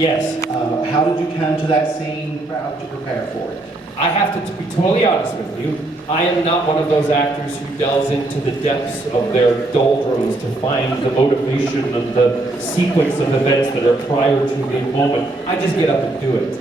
Yes. How did you come to that scene? How did you prepare for it? I have to be totally honest with you. I am not one of those actors who delves into the depths of their doldrums to find the motivation and the sequence of events that are prior to the moment. I just get up and do it.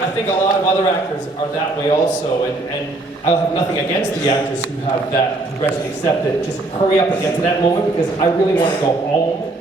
I think a lot of other actors are that way also, and I'll have nothing against the actors who have that progression, except that just hurry up and get to that moment because I really want to go home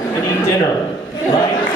and eat dinner, right?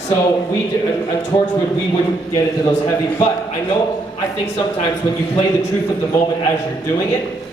So at Torchwood, we wouldn't get into those heavy, but I think sometimes when you play the truth of the moment as you're doing it,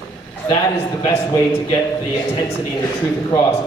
that is the best way to get the intensity and the truth across.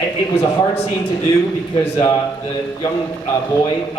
It was a hard scene to do because the young boy,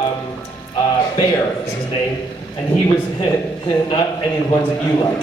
Bear is his name, and he was not any of the ones that you like.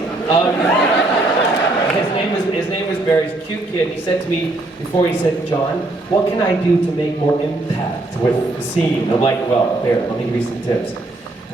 His name was Barry. He's a cute kid. He said to me before, he said, "John, what can I do to make more impact with the scene?" I'm like, "Well, Bear, let me give you some tips.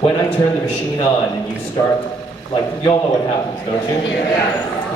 When I turn the machine on and you start, like, you all know what happens, don't you?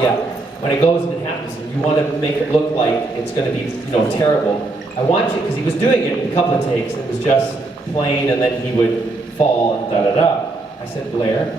Yeah. When it goes and it happens, and you want to make it look like it's going to be, terrible. I want you," because he was doing it in a couple of takes. It was just plain, and then he would fall and da-da-da. I said, Bear,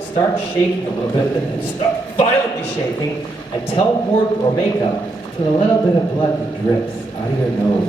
start shaking a little bit, and start violently shaking, and tell Ward or makeup, put a little bit of blood that drips out of your nose.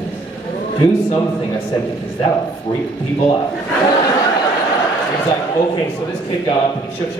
Do something, I said, because that'll freak people out. He's like, okay, so this kid got up, and he shook.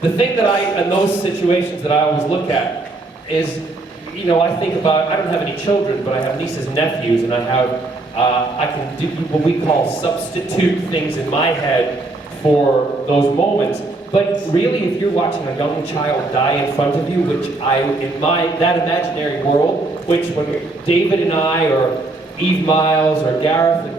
The thing that in those situations that I always look at is, I think about, I don't have any children, but I have nieces and nephews, and I can do what we call substitute things in my head for those moments. But really, if you're watching a young child die in front of you, which that imaginary world, which when David and I, or Eve Miles, or Gareth, and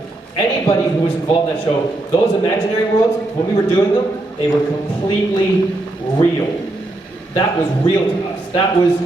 anybody who was involved in that show, those imaginary worlds, when we were doing them, they were completely real. That was real to us. That was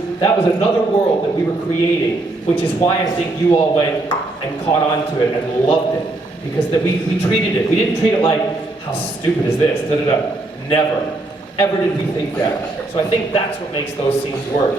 another world that we were creating, which is why I think you all went and caught on to it and loved it. Because we treated it. We didn't treat it like, how stupid is this? Da-da-da. Never. Ever did we think that. So I think that's what makes those scenes work.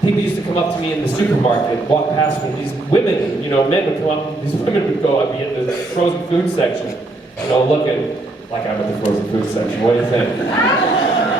People used to come up to me in the supermarket, walk past me, these women, men would come up, these women would go, I'd be in the frozen food section, looking like I'm at the frozen food section. What do you think?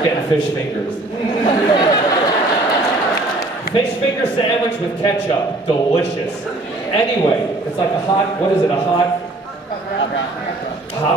Getting fish fingers. Fish finger sandwich with ketchup. Delicious. Anyway, it's like a hot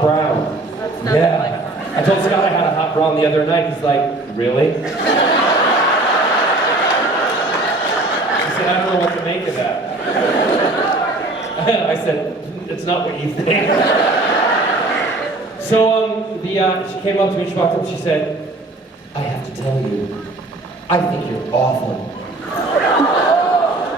brown. Yeah. I told Scott I had a hot brown the other night. He's like, really? He said, I don't know what to make of that. I said, it's not what you think. So she came up to me, she walked up, and she said, I have to tell you, I think you're awful.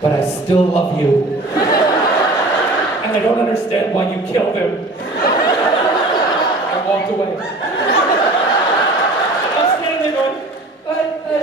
But I still love you. And I don't understand why you killed him. I walked away. I'm standing there going,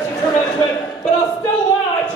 she turned around and went, but I'll still watch.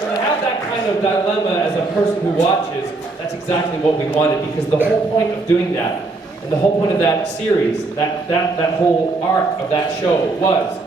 So to have that kind of dilemma as a person who watches, that's exactly what we wanted, because the whole point of doing that, and the whole point of that series, that whole arc of that show was,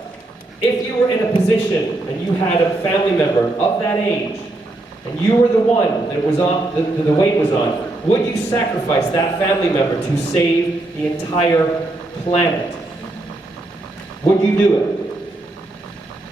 if you were in a position and you had a family member of that age, and you were the one that was on, the weight was on, would you sacrifice that family member to save the entire planet? Would you do it?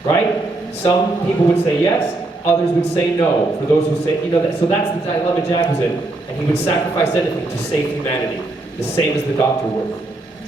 Right? Some people would say yes, others would say no. For those who say, so that's the dilemma Jack was in, and he would sacrifice anything to save humanity, the same as the Doctor would.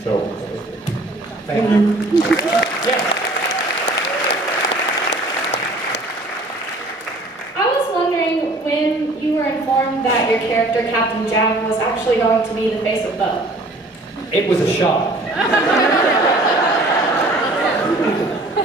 So, thank you. Yes. When you were informed that your character, Captain Jack, was actually going to be the face of Bo? It was a shock.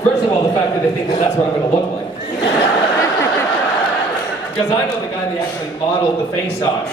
First of all, the fact that they think that that's what I'm going to look like. Because I know the guy that actually modeled the face on.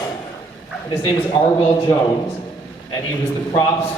And his name is Arwell Jones. And he was the props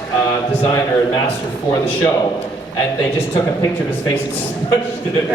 designer and master for the show. And they just took a picture of his face and smushed it.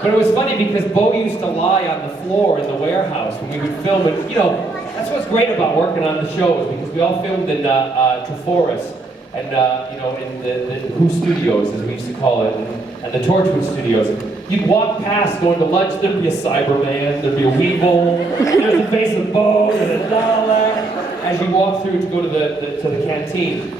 But it was funny because Bo used to lie on the floor in the warehouse when we would film it. That's what's great about working on the shows, because we all filmed in Treforest. and you know, in the Who Studios, as we used to call it, and the Torchwood Studios. You'd walk past going to lunch, there'd be a Cyberman, there'd be a Weevil, there's the face of Bo, and a Dalek, as you walk through to go to the canteen.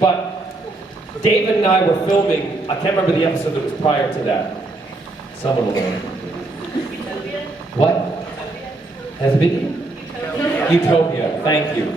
But David and I were filming, I can't remember the episode that was prior to that. Someone will know. Utopia? What? Has it been? Utopia, thank you.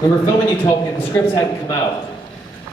We were filming Utopia, the scripts hadn't come out.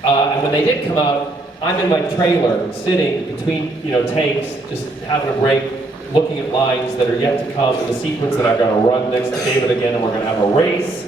And when they did come out, I'm in my trailer, sitting between, you know, takes, just having a break, looking at lines that are yet to come, and the sequence that I've got to run next to David again, and we're going to have a race.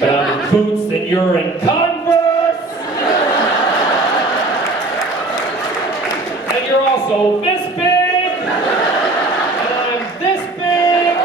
But I'm in boots and you're in Converse! And you're also this big! And I'm this big!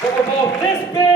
But we're both this big!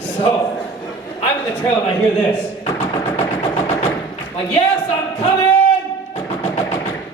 So, I'm in the trailer and I hear this. Like, yes, I'm coming!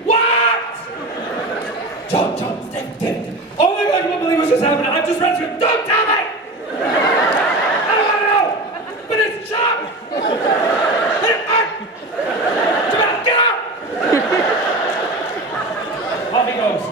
What? John, David. Oh my God, you won't believe what's just happened. I've just read script. Don't tell me! I don't want to know! But it's John! Come on, get out! Off he goes.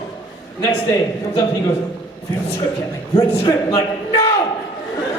Next day, he comes up and he goes, have you read the script yet, mate? You read the script? I'm like, no!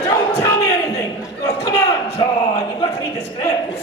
Don't tell me anything! He goes, come on, John, you've got to read the script.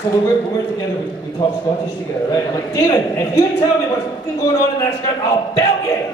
So when we're together, we talk Scottish together, right? I'm like, David, if you tell me what's going on in that script, I'll belt you!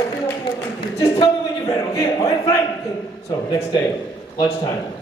Okay. Just tell me when you've read it, okay? All right, fine. Okay. So, next day, lunchtime.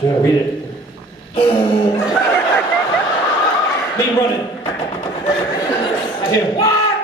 Do I read it? Me running. I hear, what?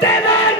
David!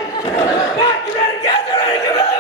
What? You ready? Yes, you're ready! You're ready!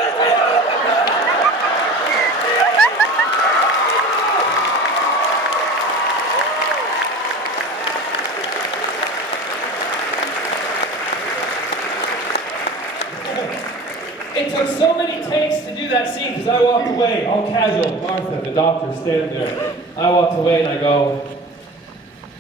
It took so many takes to do that scene because I walked away, all casual. Martha, the doctor, standing there. I walked away and I go,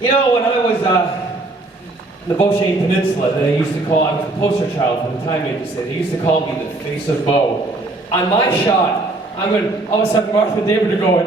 you know, when I was in the Beauchene Peninsula, they used to call, I was the poster child for the Time Agency, they used to call me the face of Bo. On my shot, I'm going, all of a sudden Martha and David are going.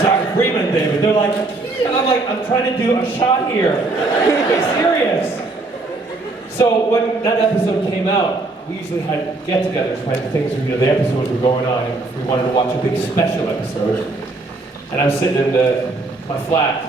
Sorry, Freeman, David. They're like, and I'm like, I'm trying to do a shot here. Be serious. So when that episode came out, we usually had get-togethers when things, you know, the episodes were going on, and if we wanted to watch a big special episode. And I'm sitting in my flat,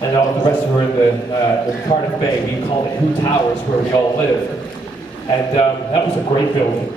and all the rest of were in the Cardiff Bay. We called it Who Towers, where we all live. And that was a great building.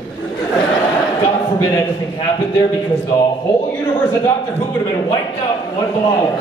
God forbid anything happened there, because the whole universe of Doctor Who would have been wiped out in one blow.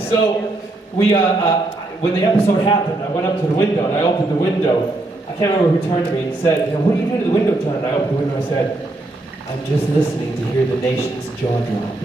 So we, when the episode happened, I went up to the window and I opened the window. I can't remember who turned to me and said, "What are you doing to the window, John?" And I opened the window and I said, "I'm just listening to hear the nation's jaw drop."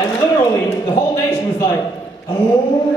And literally, the whole nation was like, "Oh."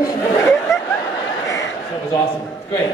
So it was awesome. Great.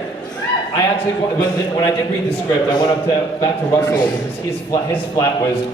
I actually, when I did read the script, I went up back to Russell because his flat was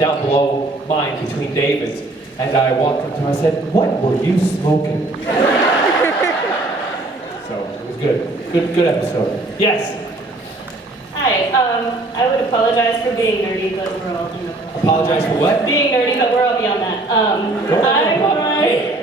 down below mine, between David's, and I walked up to him and I said, "What were you smoking?" So it was good episode. Yes. Hi, I would apologize for being nerdy, but we're all, you know. Apologize for what? Being nerdy, but we're all beyond that. Hey,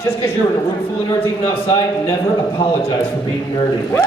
just because you're in a room full of nerds eating outside, never apologize for being nerdy. Because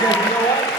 you know what?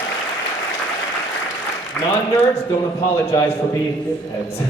Non-nerds don't apologize for being dickheads.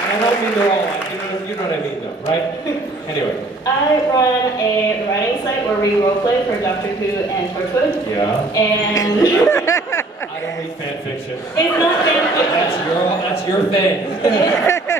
I don't mean they're all like, you know what I mean though, right? Anyway. I run a writing site where we roleplay for Doctor Who and Torchwood. Yeah. And I don't read fan fiction. it's not fan fiction. That's your thing.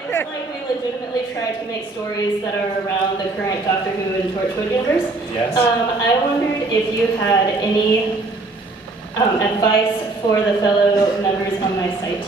It's like we legitimately try to make stories that are around the current Doctor Who and Torchwood universe. Yes. I wondered if you had any advice for the fellow members on my site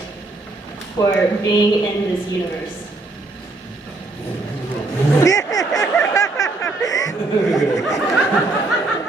for being in this universe.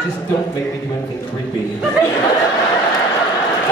Just don't make me do anything creepy.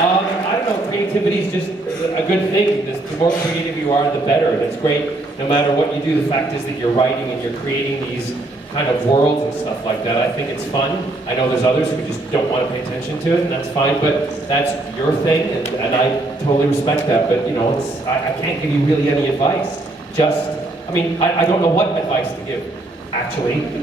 I don't know, creativity is just a good thing. The more creative you are, the better. That's great no matter what you do. The fact is that you're writing and you're creating these kind of worlds and stuff like that. I think it's fun. I know there's others who just don't want to pay attention to it, and that's fine, but that's your thing, and I totally respect that. But, you know, I can't give you really any advice. Just, I mean, I don't know what advice to give, actually,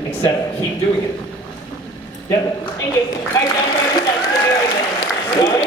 except keep doing it. Yep. Thank you. Our death writer is actually very good. Sorry?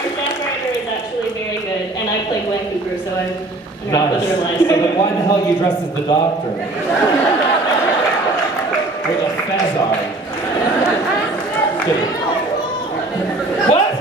Our death writer is actually very good, and I play Gwen Cooper, so I'm not Nice. with her So lines. then why the hell are you dressed as the doctor? With a fez eye. Kidding. What?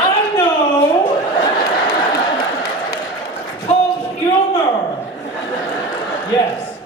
I know! It's called humor! Yes.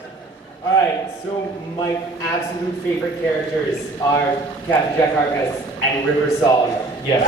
Alright, so my absolute favorite characters are Captain Jack Harkness and River Song. Yes.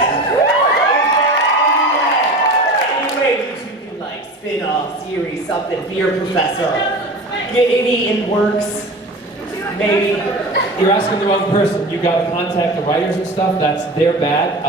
Anyway, you two can like spin-off series, something, be your professor. Get any in works, maybe. You're asking the wrong person. You got to contact the writers and stuff. That's their bad.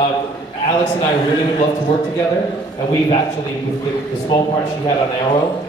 Alex and I really would love to work together, and we've actually, with the small part she had on Arrow,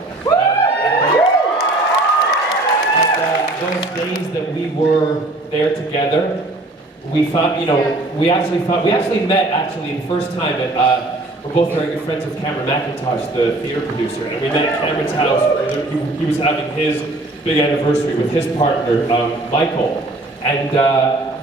those days that we were there together, we found, you know, we actually met the first time at, we're both very good friends with Cameron McIntosh, the theater producer, and we met at Cameron's house. He was having his big anniversary with his partner, Michael, and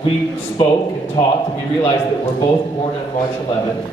we spoke and talked, and we realized that we're both born on March 11th.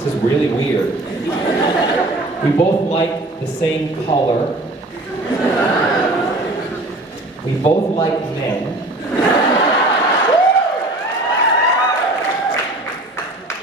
This is really weird. We both like the same color. We both like men.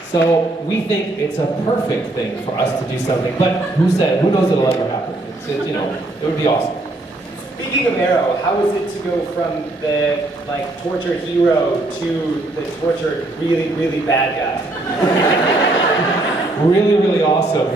So we think it's a perfect thing for us to do something, but who knows it'll ever happen? You know, it would be awesome. Speaking of Arrow, how is it to go from the like tortured hero to the tortured really, really bad guy? Really, really awesome.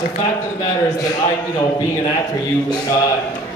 The fact of the matter is that being an actor, you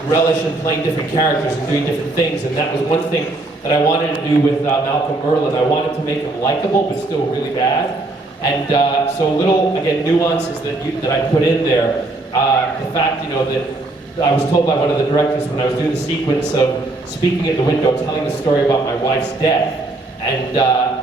relish in playing different characters and doing different things, and that was one thing that I wanted to do with Malcolm Merlin. I wanted to make him likable, but still really bad. And so little, again, nuances that I put in there. The fact, that I was told by one of the directors when I was doing the sequence of speaking at the window, telling the story about my wife's death, and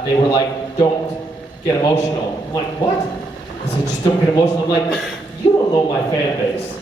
they were like, "Don't get emotional." I'm like, "What?" I said, "Just don't get emotional." I'm like, "You don't know my fan base."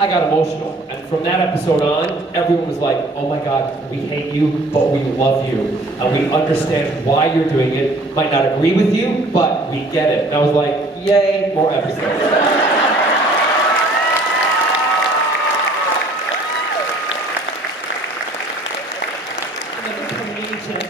I got emotional, and from that episode on, everyone was like, "Oh my God, we hate you, but we love you, and we understand why you're doing it. Might not agree with you, but we get it." And I was like, "Yay, more episodes."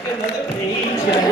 Another paycheck.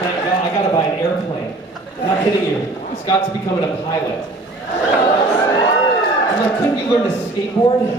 Thank God, I gotta buy an airplane. I'm not kidding you. Scott's becoming a pilot. I'm like, "Couldn't you learn to skateboard?" And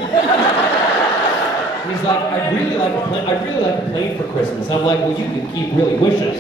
he's like, I'd really like a plane for Christmas. I'm like, "Well, you can keep really wishing."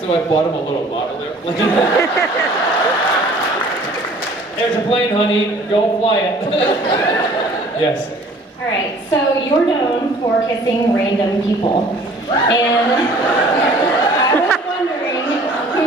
So I bought him a little model airplane. There's your plane, honey. Go fly it. Yes. All right, so you're known for kissing random people. And I was wondering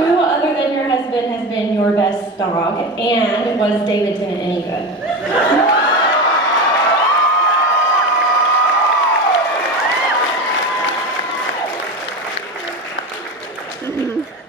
who other than your husband has been your best dog, and was David Tennant any good?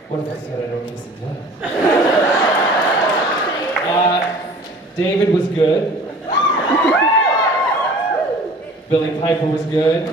What if I said I don't kiss and tell? David was good. Billy Piper was good.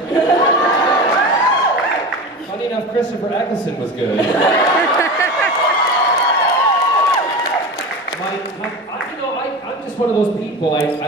Funny enough, Christopher Eccleston was good. I'm just one of those people. I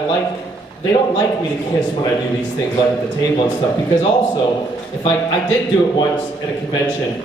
they don't like me to kiss when I do these things like at the table and stuff, because also, if I did do it once at a convention,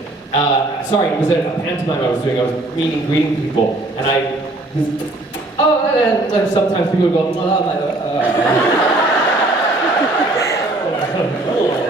sorry, it was at a pantomime I was doing, I was meeting and greeting people, and and sometimes people would go,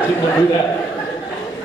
people do that,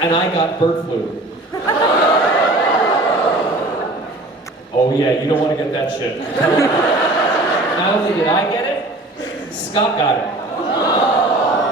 and I got bird flu. Oh yeah, you don't want to get that shit. Not only did I get it, Scott got it.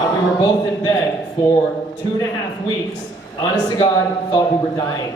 And we were both in bed for 2.5 weeks. Honest to God, thought we were dying.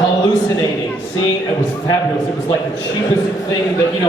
Hallucinating. Seeing, it was fabulous. It was like the cheapest thing that, it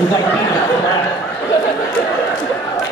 was like being a crack.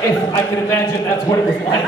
If I can imagine that's what it was like.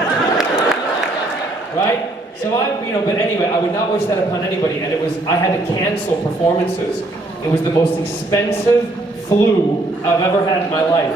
Right? So but anyway, I would not wish that upon anybody, and I had to cancel performances. It was the most expensive flu I've ever had in my life.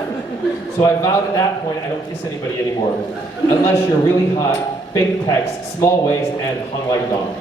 So I vowed at that point I don't kiss anybody anymore. Unless you're really hot, big pecs, small waist, and hung like a dog.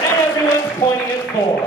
And everyone's pointing at Thor.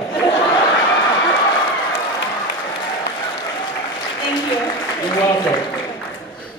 Thank you. You're welcome.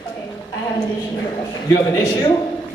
Okay, I have an addition to your question. You have an issue?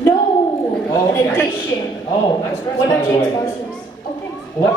No! Oh, okay. An addition. Oh, nice dress, What by about the James way. Marsters? Oh, thanks. What?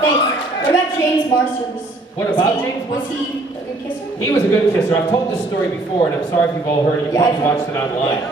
Thanks. What about James Marsters? What about James Was he a good kisser? He was a good kisser. I've told this story before, and I'm sorry if you've all heard it. You Yeah, probably watched it online.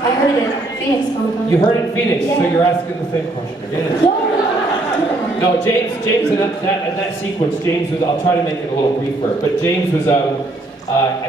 I heard it in Phoenix sometime. You heard it in Phoenix, so Yeah. you're asking the same question again. No! No, James in that sequence, James was, I'll try to make it a little briefer, but James was a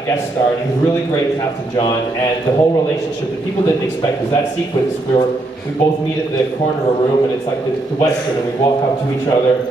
guest star, and he was really great, Captain John, and the whole relationship that people didn't expect was that sequence where we both meet at the corner of a room, and it's like the Western, and we walk up to each other,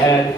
and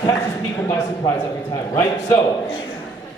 catches people by surprise every time, right? So,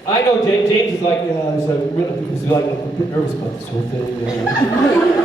I know James is like, he's like a bit nervous about this whole thing.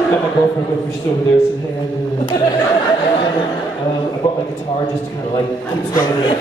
Got my girlfriend with me, she's over there, saying, hey, I brought my guitar just to kind of like keep strumming it.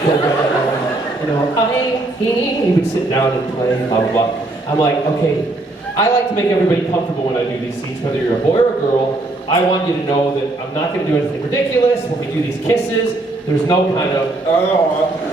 He would sit down and play, blah, blah, blah. I'm like, okay, I like to make everybody comfortable when I do these scenes, whether you're a boy or a girl. I want you to know that I'm not going to do anything ridiculous when we do these kisses. There's no kind of,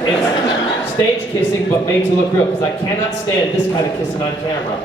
it's stage kissing, but made to look real, because I cannot stand this kind of kissing on camera.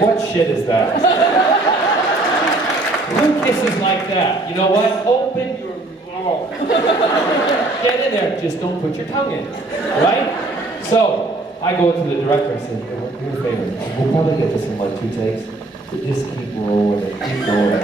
What shit is that? Who kisses like that? You know what? Open your mouth. Get in there. Just don't put your tongue in. Right? So, I go to the director and say, do me a favor. We'll probably get this in like 2 takes. But just keep rolling it. Keep going.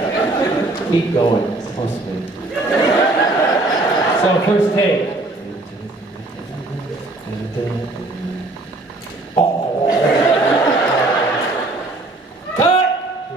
Keep going. Trust me. So, first take. Cut!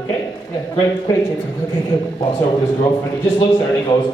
Okay? Yeah, great, James. Okay, good. Walks over to his girlfriend. He just looks at her and he goes,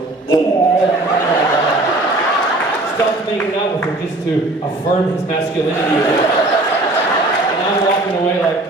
starts making out with her just to affirm his masculinity. And I'm walking away like,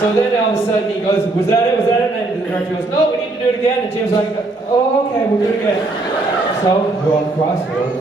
So then all of a sudden he goes, was that it? And the director goes, no, we need to do it again. And Jim's like, oh, okay, we'll do it again. So we're on the crossroad.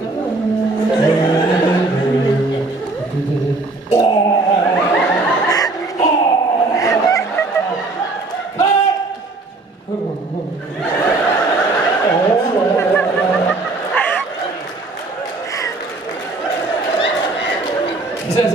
He says,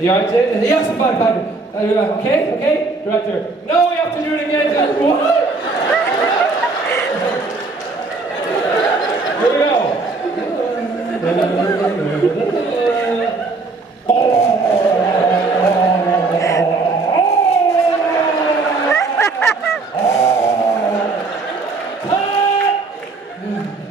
you all right, Jim? Yes, fine. Okay? Director, no, we have to do it again. What? Here we go.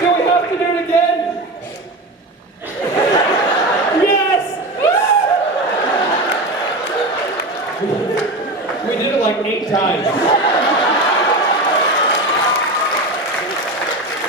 Do we have to do it again? Yes! We did it like 8 times.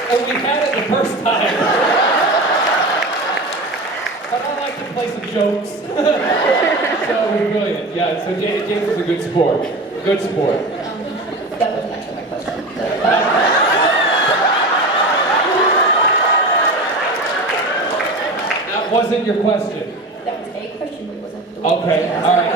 And we had it the first time. But I like to play some jokes. So it was brilliant. Yeah, so James was a good sport. Good sport. That wasn't actually my question. That wasn't your question. That was a question, but it wasn't the Okay, all right.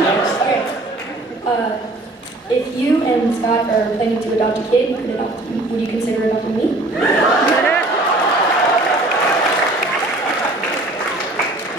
Next. Okay. If you and Scott are planning to adopt a kid, would you consider adopting me?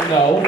No.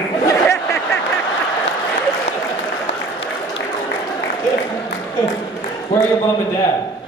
Where are your mom and dad?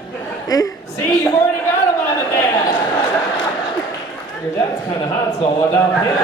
See, you've already got a mom and dad. Your dad's kind of hot, so I'll adopt him.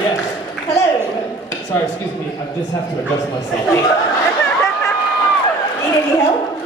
Yes. Hello. Sorry, excuse me. I just have to adjust myself. Need any help?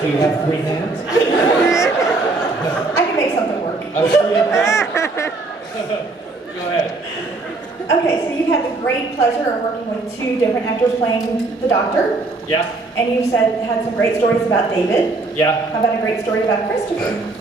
Do you have 3 hands? I can make something work. 3 hands? Go ahead. Okay, so you had the great pleasure of working with 2 different actors playing the Doctor, Yeah, and you said had some great stories about David. yeah. How about a great story about Christopher?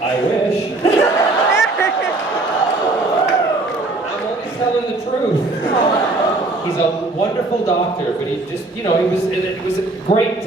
I wish. I'm only telling the truth. He's a wonderful doctor, but he just, it was great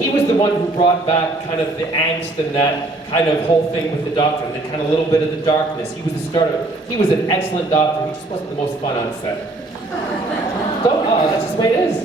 he was the one who brought back kind of the angst and that kind of whole thing with the Doctor, and the kind of little bit of the darkness. He was the starter. He was an excellent doctor. He just wasn't the most fun on set. That's just the way it is.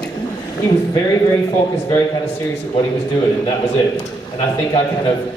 He was very, very focused, very kind of serious at what he was doing, and that was it. And I think I kind of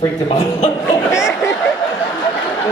freaked him out. And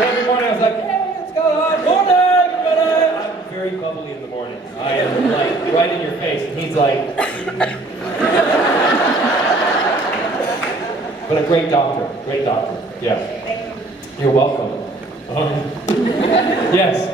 every morning I was like, hey, what's going on? Morning, everybody! I'm very bubbly in the morning. I am like right in your face, and he's like. But a great doctor, yeah. You're welcome. Yes.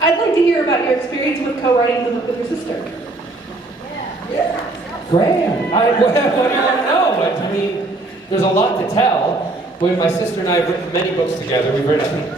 I'd like to hear about your experience with co-writing the book with your sister. Graham, what do you want to know? I mean, there's a lot to tell. When my sister and I have written many books together, we've written, I think,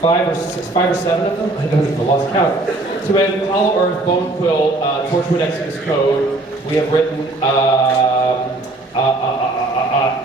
5 or 7 of them? I don't even lost count. So we have Hollow Earth, Bone Quill, Torchwood Exodus Code. We have written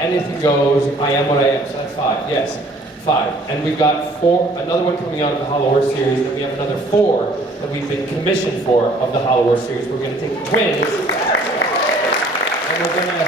Anything Goes, I Am What I Am. So that's 5, yes. 5. And we've got 4, another one coming out of the Hollow Earth series, and we have another 4 that we've been commissioned for of the Hollow Earth series. We're going to take the twins, and we're going to,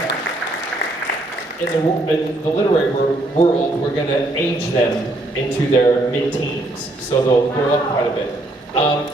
in the literary world, we're going to age them into their mid-teens. So they'll grow up quite a bit.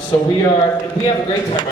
So we have a great time.